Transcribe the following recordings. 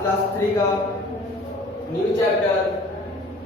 Class 3 का new chapter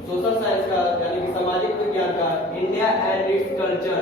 social science का यानी कि सामाजिक विज्ञान का इंडिया एंड इट्स कल्चर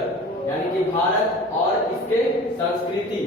यानी कि भारत और इसके संस्कृति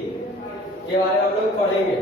के बारे में हम लोग पढ़ेंगे।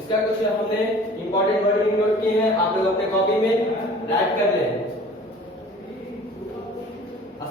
इसका कुछ हमने इंपॉर्टेंट वर्ड नोट किए हैं, आप लोग अपने कॉपी में राइट कर लें,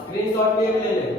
स्क्रीनशॉट भी ले लें।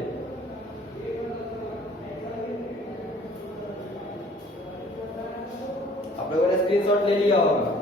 आप लोगों ने स्क्रीनशॉट ले लिया होगा।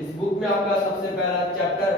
इस बुक में आपका सबसे पहला चैप्टर,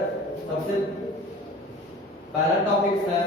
सबसे पहला टॉपिक है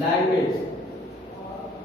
लैंग्वेज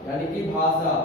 यानी कि भाषा।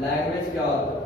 लैंग्वेज क्या होता है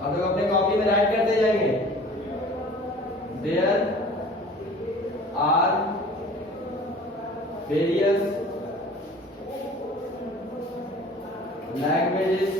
आप लोग अपने कॉपी में राइट करते जाएंगे। There are various languages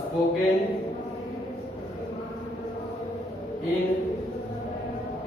spoken in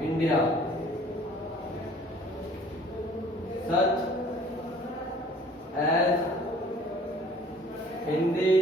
India such as Hindi,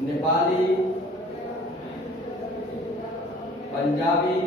Nepali, Punjabi,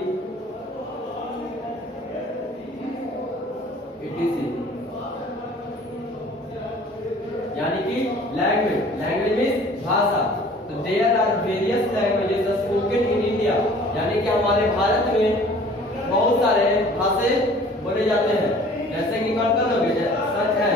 यानी कि लैंग्वेज मीन्स भाषा। तो there are various languages spoken in India यानी कि हमारे भारत में बहुत सारे भाषा बोले जाते हैं। जैसे कि कौन कौन लोग सच है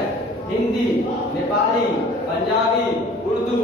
हिंदी, नेपाली, पंजाबी, उर्दू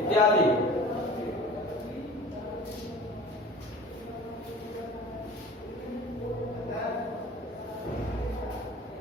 इत्यादि।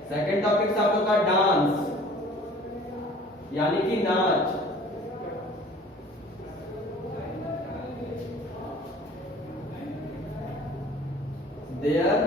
सेकेंड टॉपिक से आप लोग का डांस यानी कि नाच। There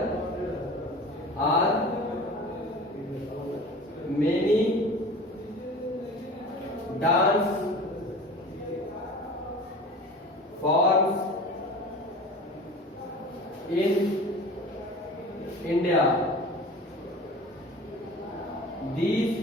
are many dance forms in India. These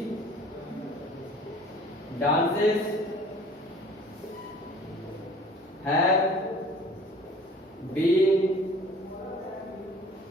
dances have been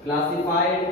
classified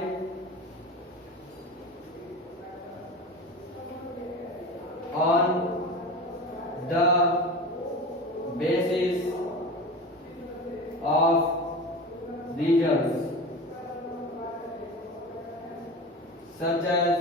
on the basis of regions such as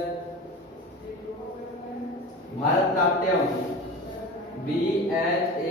Bharatanatyam BHARATANATYAM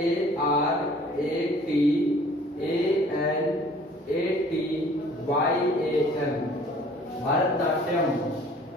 Bharatanatyam,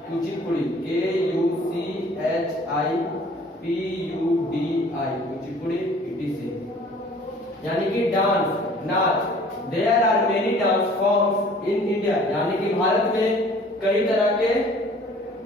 Kuchipudi KUCHIPUDI Kuchipudi etc यानी कि डांस नाच। There are many dance forms in India यानी कि भारत में कई तरह के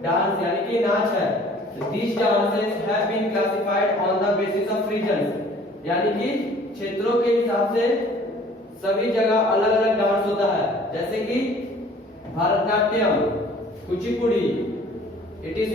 डांस यानी कि नाच है। These dances have been classified on the basis of regions यानी कि क्षेत्रों के हिसाब से सभी जगह अलग अलग डांस होता है। जैसे कि भारतनाट्यम, कुचिपुड़ी etc।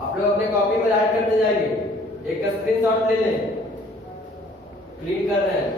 आप लोग अपने कॉपी में राइट करते जाएंगे। एक स्क्रीनशॉट ले लें, क्लीन कर रहे हैं।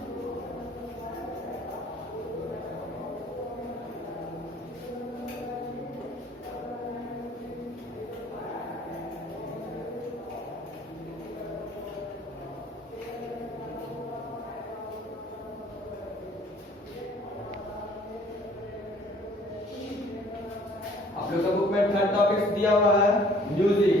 टॉपिक दिया हुआ है म्यूजिक,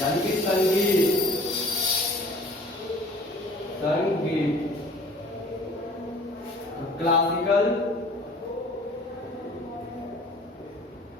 यानी कि संगीत। संगीत classical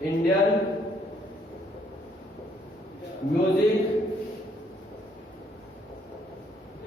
Indian music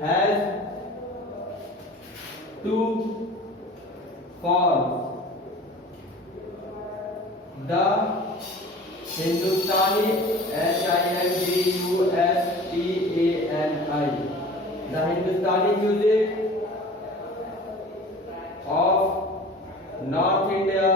has two forms, the Hindustani HINDUSTANI, the Hindustani music of North India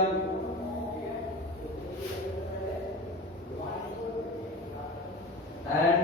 and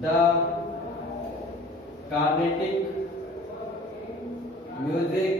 the Carnatic music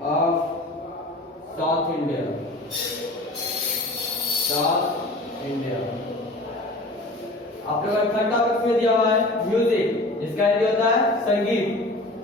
of South India. South India. आप लोगों का थर्ड टॉपिक में दिया हुआ है म्यूजिक, इसका अर्थ होता है संगीत।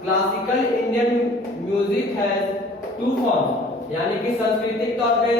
Classical Indian music has two form, यानी कि सांस्कृतिक तौर पे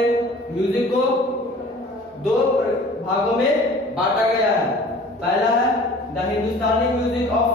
म्यूजिक को दो भागों में बांटा गया है। पहला है the Hindustani music of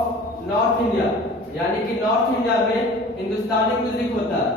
north India, यानी कि नॉर्थ इंडिया में हिंदुस्तानी म्यूजिक होता है,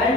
and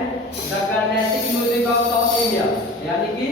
the Carnatic music of south India, यानी कि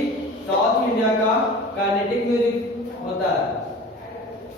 साउथ इंडिया का कर्नाटिक म्यूजिक होता है।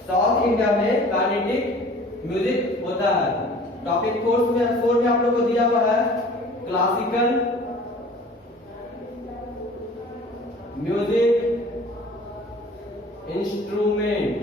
साउथ इंडिया में कर्नाटिक म्यूजिक होता है। टॉपिक 4 में आप लोगों को दिया हुआ है classical music instrument,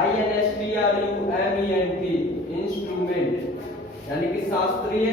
INSTRUMENT, instrument, यानी कि शास्त्रीय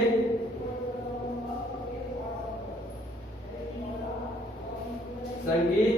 संगीत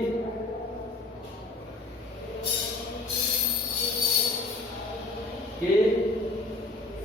के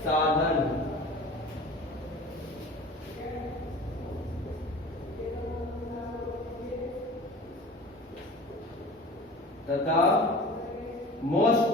साधन तथा most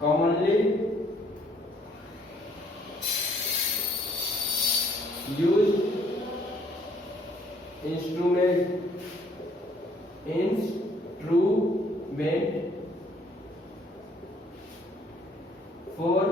commonly used instrument for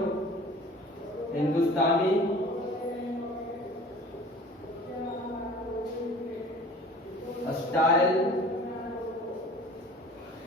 Hindustani style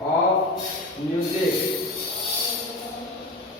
of music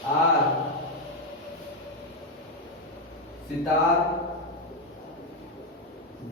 are sitar,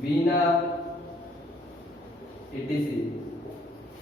veena, etc.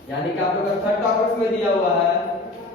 यानी कि आप लोग का थर्ड टॉपिक्स में दिया हुआ है,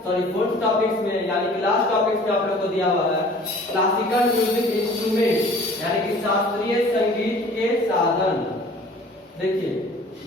सॉरी फोर्थ टॉपिक्स में, यानी कि लास्ट टॉपिक्स में आप लोग को दिया हुआ है क्लासिकल म्यूजिक इंस्ट्रूमेंट, यानी कि शास्त्रीय संगीत के साधन। देखिए,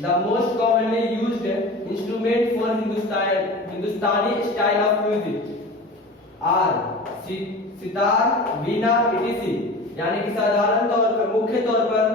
the most commonly used instrument for Hindustani style of music are sitar, veena, etc. यानी कि साधारण तौर पर, मुख्य तौर पर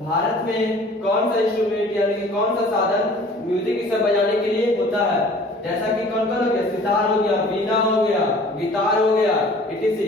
भारत में कौन सा इंस्ट्रूमेंट यानी कि कौन सा साधन म्यूजिक इसे बजाने के लिए होता है, जैसा कि कौन कौन हो गया, सितार हो गया, वीणा हो गया, गिटार हो गया, etc.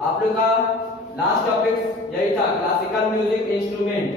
आप लोग का लास्ट टॉपिक यही था क्लासिकल म्यूजिक इंस्ट्रूमेंट।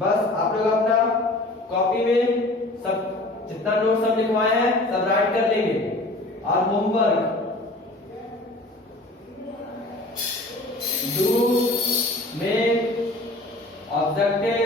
बस आप लोग अपना कॉपी में सब जितना नोट सब लिखवाए हैं सब राइट कर लेंगे, और होमवर्क डू मेक ऑब्जेक्टिव,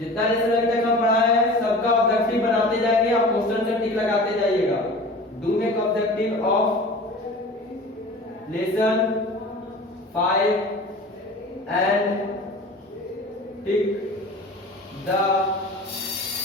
जितना लेसन अभी तक हम पढ़ा है सबका ऑब्जेक्टिव बनाते जाएंगे, आप क्वेश्चन से टिक लगाते जाइएगा। Do make objective of lesson 5 and tick the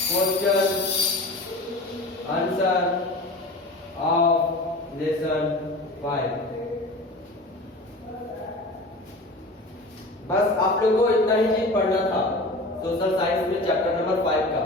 question answer of lesson 5। बस आप लोगों को इतना ही चीज पढ़ना था सोशल साइंस में चैप्टर नंबर 5 का।